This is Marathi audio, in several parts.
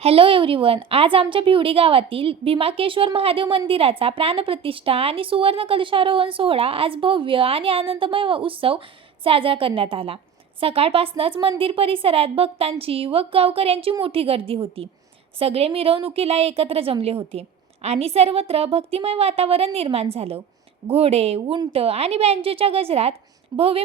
Hello everyone. आज आमच्या भिवडी गावातील भीमाकेश्वर महादेव मंदिराचा प्राणप्रतिष्ठा आणि सुवर्ण कलशारोहण सोहळा आज भव्य आणि आनंदमय उत्सव साजरा करण्यात आला. सकाळपासूनच मंदिर परिसरात भक्तांची व गावकऱ्यांची मोठी गर्दी होती. सगळे मिरवणुकीला एकत्र जमले होते आणि सर्वत्र भक्तिमय वातावरण निर्माण झालं. घोडे, उंट आणि बँजोच्या गजरात भव्य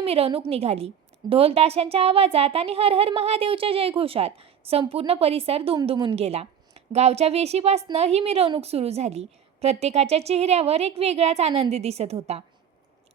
मिरवणूक निघाली. ढोल ताशांच्या आवाजात आणि हर हर महादेवच्या जयघोषात संपूर्ण परिसर दुमदुमून गेला. गावच्या वेशीपासनं ही मिरवणूक सुरू झाली. प्रत्येकाच्या चेहऱ्यावर एक वेगळाच आनंद दिसत होता.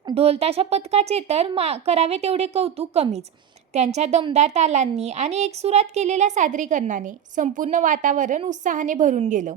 ढोलताशा पथकाचे तर करावे तेवढे कौतुक कमीच. त्यांच्या दमदार तालांनी आणि एकसुरात केलेल्या सादरीकरणाने संपूर्ण वातावरण उत्साहाने भरून गेलं.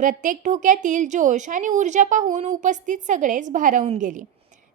प्रत्येक ठोक्यातील जोश आणि ऊर्जा पाहून उपस्थित सगळेच भारावून गेले.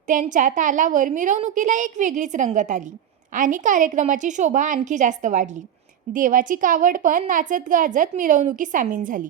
त्यांच्या तालावर मिरवणुकीला एक वेगळीच रंगत आली आणि कार्यक्रमाची शोभा आणखी जास्त वाढली. देवाची कावड पण नाचत गाजत मिरवणुकीत सामील झाली.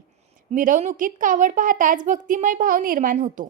मिरवणुकीत कावड पाहताच भक्तिमय भाव निर्माण होतो.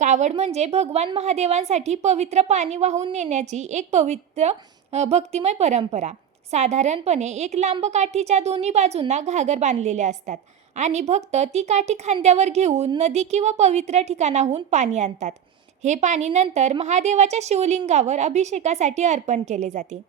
कावड म्हणजे भगवान महादेवांसाठी पवित्र पाणी वाहून नेण्याची एक पवित्र भक्तिमय परंपरा. साधारणपणे एक लांब काठीच्या दोन्ही बाजूंना घागर बांधलेले असतात आणि भक्त ती काठी खांद्यावर घेऊन नदी किंवा पवित्र ठिकाणाहून पाणी आणतात. हे पाणी नंतर महादेवाच्या शिवलिंगावर अभिषेकासाठी अर्पण केले जाते.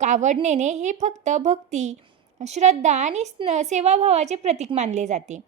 कावड नेणे हे फक्त भक्ती, श्रद्धा आणि सेवाभावाचे प्रतीक मानले जाते.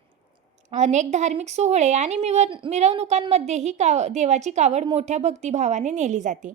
अनेक धार्मिक सोहळे आणि मिरवणुकांमध्येही देवाची कावड मोठ्या भक्तिभावाने नेली जाते.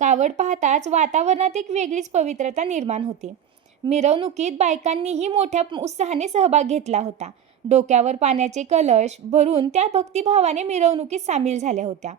कावड पाहताच वातावरणात एक वेगळीच पवित्रता निर्माण होते. मिरवणुकीत बायकांनीही मोठ्या उत्साहाने सहभाग घेतला होता. डोक्यावर पाण्याचे कलश भरून त्या भक्तिभावाने मिरवणुकीत सामील झाल्या होत्या.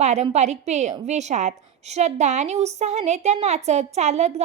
पारंपरिक वेशात श्रद्धा आणि उत्साहाने त्या नाचत चालत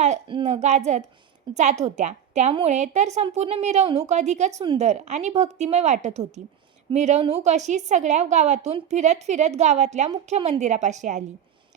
गाजत जात होत्या. त्यामुळे तर संपूर्ण मिरवणूक अधिकच सुंदर आणि भक्तिमय वाटत होती. मिरवणूक अशीच सगळ्या गावातून फिरत फिरत गावातल्या मुख्य मंदिरापाशी आली.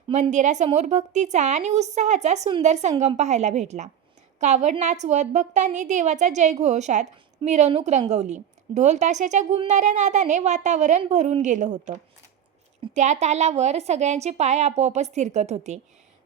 मंदिरासमोर भक्तीचा आणि उत्साहाचा सुंदर संगम पाहायला भेटला. कावड नाचवत भक्तांनी देवाचा जयघोषात मिरवणूक रंगवली. ढोल ताशाच्या घुमणाऱ्या नादाने वातावरण भरून गेलं होतं. त्या तालावर सगळ्यांचे पाय आपोआपच थिरकत होते.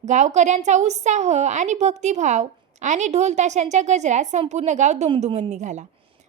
गावकऱ्यांचा उत्साह आणि भक्तिभाव आणि ढोल ताशांच्या गजरात संपूर्ण गाव दुमदुमून निघाला.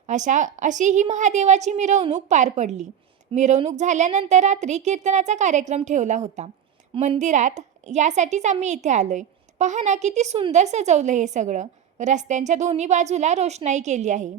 अशी ही महादेवाची मिरवणूक पार पडली. मिरवणूक झाल्यानंतर रात्री कीर्तनाचा कार्यक्रम ठेवला होता मंदिरात. यासाठीच आम्ही इथे आलोय. पहा ना, किती सुंदर सजवलं हे सगळं. रस्त्यांच्या दोन्ही बाजूला रोषणाई केली आहे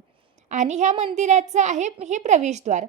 आणि ह्या मंदिराचं आहे हे प्रवेशद्वार.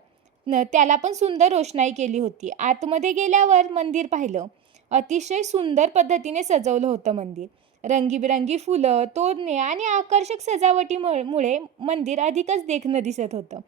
त्याला पण सुंदर रोषणाई केली होती. आतमध्ये गेल्यावर मंदिर पाहिलं. अतिशय सुंदर पद्धतीने सजवलं होतं मंदिर. रंगीबिरंगी फुलं, तोरणे आणि आकर्षक सजावटीमुळे मंदिर अधिकच देखणं दिसत होतं.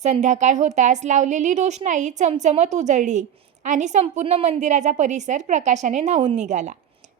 संध्याकाळ होताच लावलेली रोषणाई चमचमत उजळली आणि संपूर्ण मंदिराचा परिसर प्रकाशाने न्हाऊन निघाला.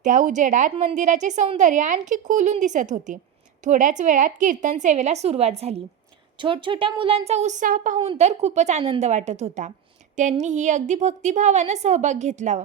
त्या उजेडात मंदिराचे सौंदर्य आणखी खुलून दिसत होते. थोड्याच वेळात कीर्तन सेवेला सुरुवात झाली. छोट्या मुलांचा उत्साह पाहून तर खूपच आनंद वाटत होता. त्यांनीही अगदी भक्तिभावानं सहभाग घेतला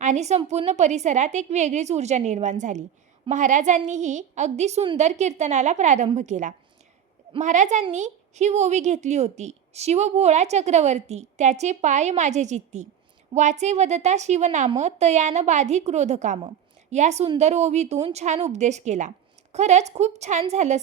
आणि संपूर्ण परिसरात एक वेगळीच ऊर्जा निर्माण झाली. महाराजांनीही अगदी सुंदर कीर्तनाला प्रारंभ केला. महाराजांनी ही ओवी घेतली होती. शिव भोळा चक्रवर्ती, त्याचे पाय माझे चित्ती, वाचे वदता शिवनाम, तयान बाधी क्रोधकाम. या सुंदर ओवीतून छान उपदेश केला. खरंच खूप छान झालं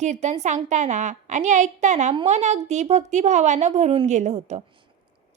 कीर्तन सांगताना आणि ऐकताना मन अगदी भक्तिभावानं भरून गेलं होतं.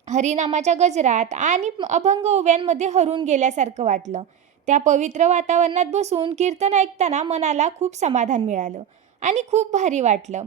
हरिनामाच्या गजरात आणि अभंग ओव्यांमध्ये हरून गेल्यासारखं वाटलं. त्या पवित्र वातावरणात बसून कीर्तन ऐकताना मनाला खूप समाधान मिळालं आणि खूप भारी वाटलं.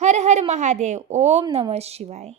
हर हर महादेव. ओम नमः शिवाय.